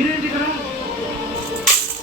మీరేంటి ఇక్కడ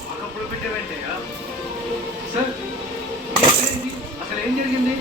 మాకప్పుడు పెట్టేవేంటయ్యా సార్? ఏంటి అసలు ఏం జరిగింది?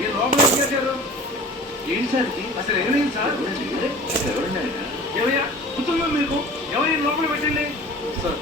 ఈ లోపల ఏం చేశారు ఏంటి సార్? ఇది అసలు ఏమైంది సార్? ఏమయ్యా కుటుంబం మీకు ఎవరైనా లోపల పెట్టండి సార్.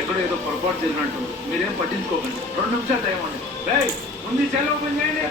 ఎక్కడో ఏదో పొరపాటు జరిగినట్టు మీరేం పట్టించుకోకండి. 2 నిమిషాలు టైం అండి. ముందు సెల్ ఓపెన్ చేయండి.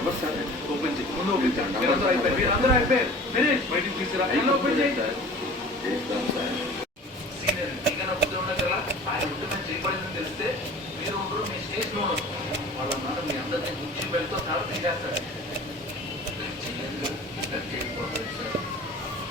ఎవరు సార్? ఓపెన్ చేయండి. ముందు ఓపెన్ చేయండి. మీరందరూ అయిపోయారు. మీరే బయటికి తీసుకురా. ఓపెన్ చేయండి. సీనియర్ మీకన్నా బుద్ధి ఉన్నది కదా. ఆయన ఉద్యోగం చేయబడిందని తెలిస్తే మీరు ఉండరు, మీ స్టేజ్ లో వాళ్ళ మాట మీ అందరినీ గుర్చి బెల్ట్తో తాళ తీసేస్తారు.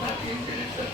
నాకేం తెలియదు సార్.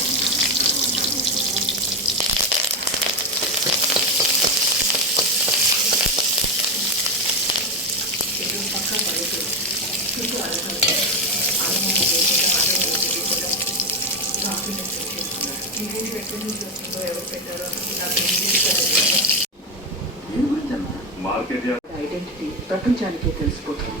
ఐడెంటిటీ ప్రపంచానికే తెలిసిపోతుంది.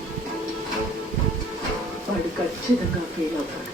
వాడు ఖచ్చితంగా ఫెయిల్ అవుతాడు.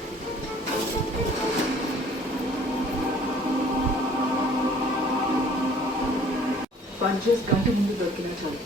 పంచేస్ గంట ముందు దొరికినా చాలు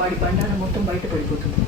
వాడి బండారం మొత్తం బయటపడిపోతుంది.